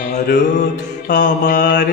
ভারত আমার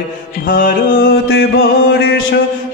ভারত বর্ষ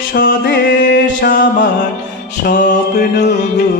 স্বদেশ আমার স্বপ্ন গো,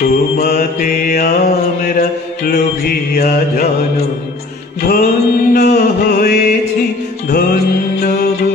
তোমাতে আমরা লোভিয়া জন ধন্য হয়েছি ধন্য গো।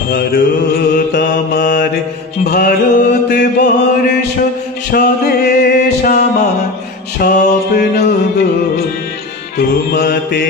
ভারত আমার ভারত বর্ষ স্বদেশ আমার স্বপ্ন গো, তোমাতে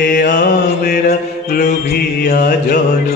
আমরা লোভিয়া জন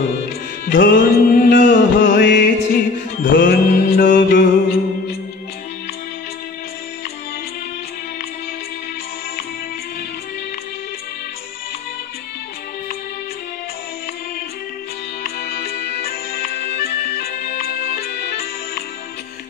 ধন্য হয়েছি ধন্য গো।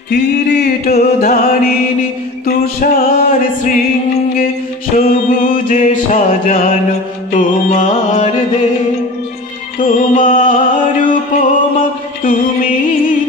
কিরীট ধারিণী তুষার শৃঙ্গে সবুজে সাজানো তোমার দেশ, তোমার উপমা তুমি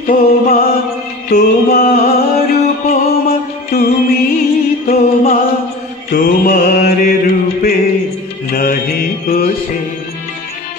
তোমার, তোমার উপমা তুমি তোমার, তোমার রূপে নাহি কোশে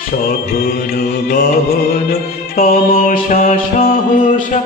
সঘন গহন তমসা সহসা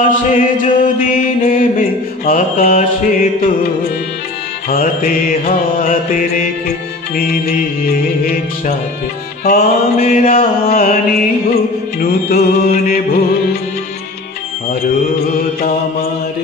আসে যদি নেমে আকাশে তো হাতে হাতে রেখে মিলিয়ে একসাথে আমরা আনিব নূতন ভোর। ভারত আমার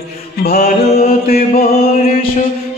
ভারত বর্ষ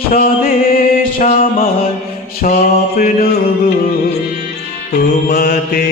স্বদেশ আমার স্বপ্ন গো, তোমাতে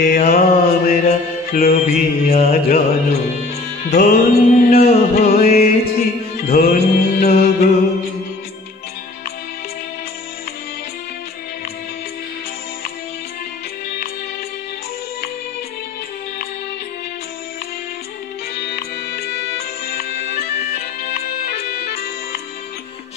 আমরা লোভিয়া জন ধন্য হয়েছি ধন্য গো।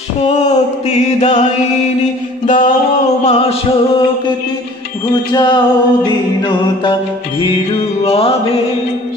শক্তি দায়িনী দাও মা শক্তি, ঘুচাও দীনতা ভীরু আবেশ,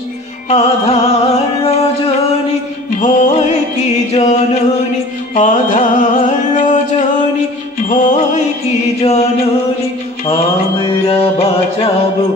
আধার রজনী ভয় কি জননী, আধার রজনী ভয় কি জননী, আমরা বাঁচাবো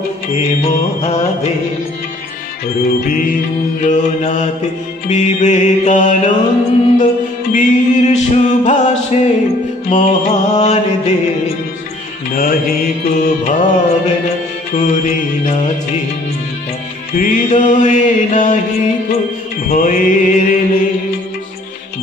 এ মহাদেশ। রবীন্দ্রনাথ বিবেকানন্দ বীর সুভাষে মহান দেশ, নাহি কো ভাবনা করি না চিন্তা, হৃদয়ে নাহি কো ভয়ের লেশ।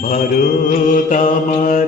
ভারত আমার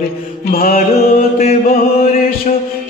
ভারত বর্ষ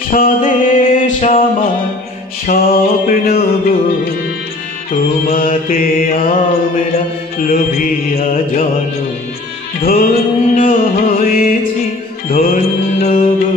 স্বদেশ আমার স্বপ্ন গো, তোমাতে আমরা লোভিয়া জন ধন্য হয়েছি ধন্য গো।